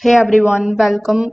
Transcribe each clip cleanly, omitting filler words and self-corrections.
Hey everyone, welcome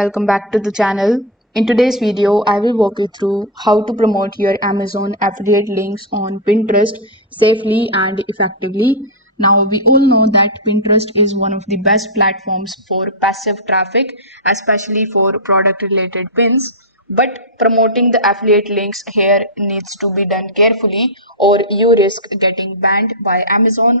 back to the channel. In today's video, I will walk you through how to promote your Amazon affiliate links on Pinterest safely and effectively. Now, we all know that Pinterest is one of the best platforms for passive traffic, especially for product related pins. But promoting the affiliate links here needs to be done carefully, or you risk getting banned by Amazon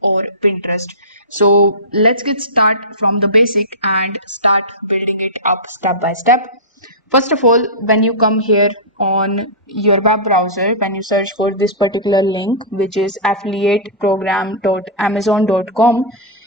or Pinterest. So let's get started from the basic and start building it up step by step. First of all, when you come here on your web browser, when you search for this particular link, which is affiliateprogram.amazon.com,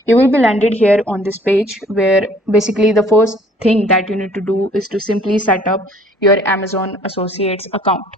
you will be landed here on this page where basically the first thing that you need to do is to simply set up your Amazon Associates account.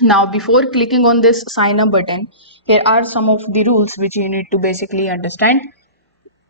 Now, before clicking on this sign up button, here are some of the rules which you need to basically understand.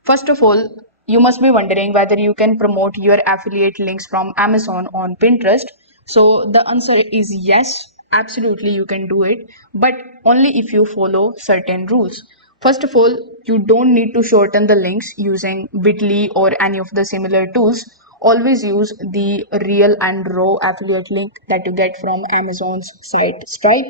First of all, you must be wondering whether you can promote your affiliate links from Amazon on Pinterest. So the answer is yes, absolutely you can do it, but only if you follow certain rules. First of all, you don't need to shorten the links using bit.ly or any of the similar tools. Always use the real and raw affiliate link that you get from Amazon's site Stripe.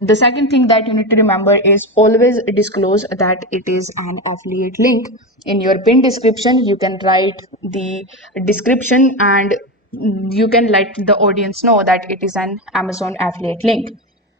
The second thing that you need to remember is always disclose that it is an affiliate link. In your pin description, you can write the description and you can let the audience know that it is an Amazon affiliate link.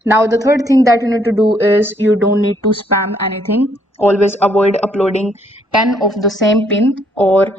Now, the third thing that you need to do is you don't need to spam anything. Always avoid uploading 10 of the same pin or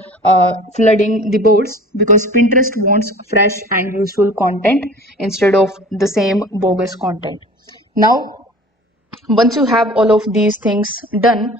flooding the boards, because Pinterest wants fresh and useful content instead of the same bogus content. Now, once you have all of these things done,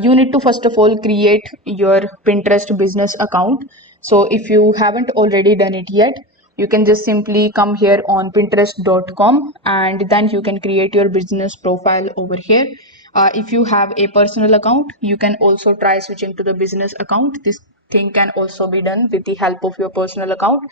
you need to first of all create your Pinterest business account. So if you haven't already done it yet, you can just simply come here on pinterest.com and then you can create your business profile over here. If you have a personal account, you can also try switching to the business account. This thing can also be done with the help of your personal account.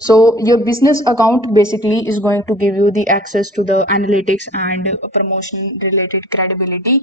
So your business account basically is going to give you the access to the analytics and promotion related credibility.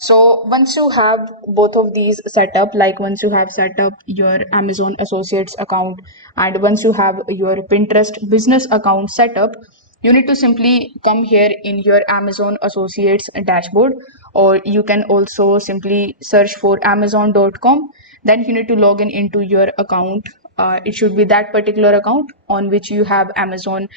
So once you have both of these set up, like once you have set up your Amazon Associates account and once you have your Pinterest business account set up, you need to simply come here in your Amazon Associates dashboard, or you can also simply search for amazon.com. Then you need to log in into your account. It should be that particular account on which you have Amazon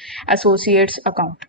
Associates account.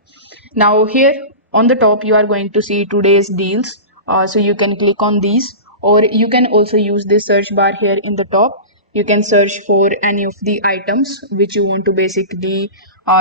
Now here on the top you are going to see today's deals. So you can click on these, or you can also use this search bar here in the top. You can search for any of the items which you want to basically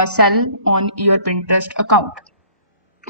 sell on your Pinterest account.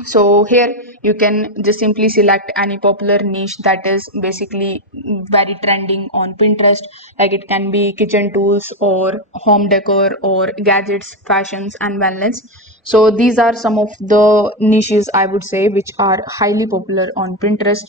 So here you can just simply select any popular niche that is basically very trending on Pinterest, like it can be kitchen tools or home decor or gadgets, fashions and wellness. So these are some of the niches, I would say, which are highly popular on Pinterest.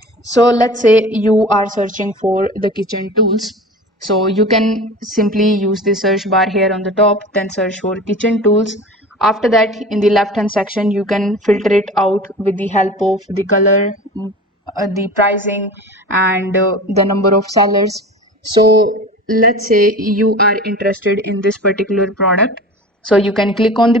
So let's say you are searching for the kitchen tools. So you can simply use the search bar here on the top, then search for kitchen tools. After that, in the left hand section, you can filter it out with the help of the color, the pricing, and the number of sellers. So let's say you are interested in this particular product. So you can click on the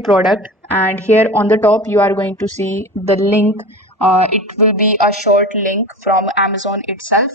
product, and here on the top, you are going to see the link. It will be a short link from Amazon itself.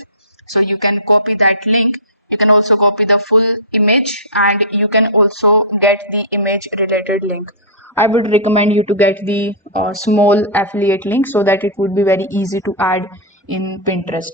So you can copy that link. You can also copy the full image, and you can also get the image related link. I would recommend you to get the small affiliate link so that it would be very easy to add in Pinterest.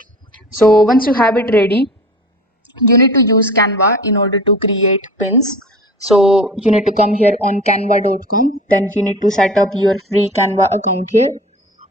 So once you have it ready, you need to use Canva in order to create pins. So you need to come here on canva.com, then you need to set up your free Canva account here.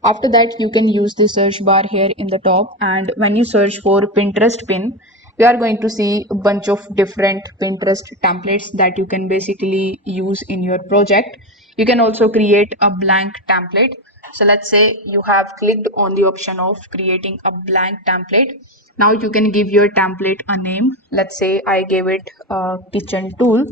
After that, you can use the search bar here in the top, and when you search for Pinterest pin, you are going to see a bunch of different Pinterest templates that you can basically use in your project. You can also create a blank template. So let's say you have clicked on the option of creating a blank template. Now you can give your template a name. Let's say I gave it a kitchen tool,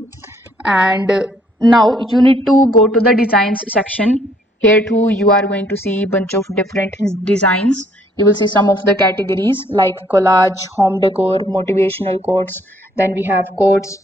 and now you need to go to the designs section. Here too you are going to see a bunch of different designs. You will see some of the categories like collage, home decor, motivational quotes, Then we have quotes.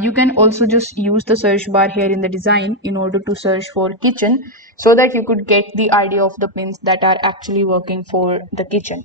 You can also just use the search bar here in the design in order to search for kitchen, so that you could get the idea of the pins that are actually working for the kitchen.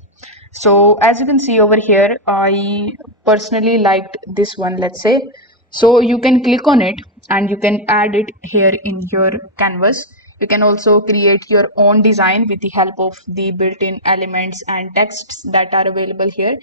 So as you can see over here, I personally liked this one, let's say. So you can click on it and you can add it here in your canvas. You can also create your own design with the help of the built-in elements and texts that are available here.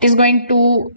It is going to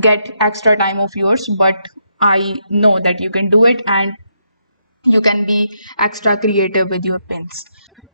get extra time of yours, but I know that you can do it and you can be extra creative with your pins.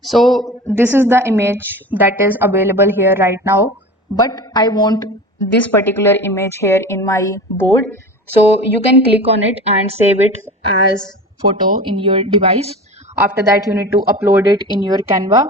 So this is the image that is available here right now, but I want this particular image here in my board. So you can click on it and save it as photo in your device. After that, you need to upload it in your Canva.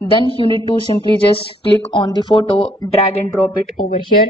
Then you need to simply just click on the photo, drag and drop it over here.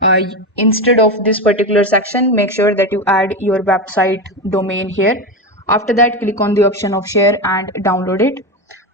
uh, Instead of this particular section, make sure that you add your website domain here. After that, click on the option of share and download it.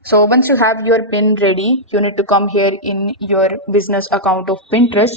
So once you have your pin ready, you need to come here in your business account of Pinterest.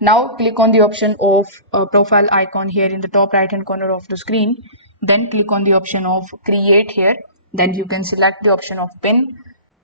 Now click on the option of profile icon here in the top right hand corner of the screen. Then click on the option of create here. Then you can select the option of pin.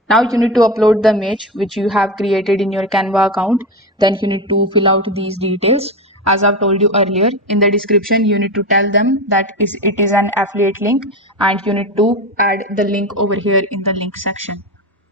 Now you need to upload the image which you have created in your Canva account. Then you need to fill out these details. As I've told you earlier, in the description, you need to tell them that it is an affiliate link, and you need to add the link over here in the link section.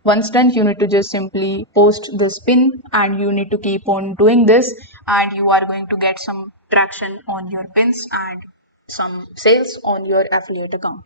Once done, you need to just simply post this pin, and you need to keep on doing this, and you are going to get some traction on your pins and some sales on your affiliate account.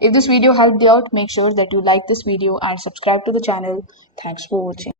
If this video helped you out, make sure that you like this video and subscribe to the channel. Thanks for watching.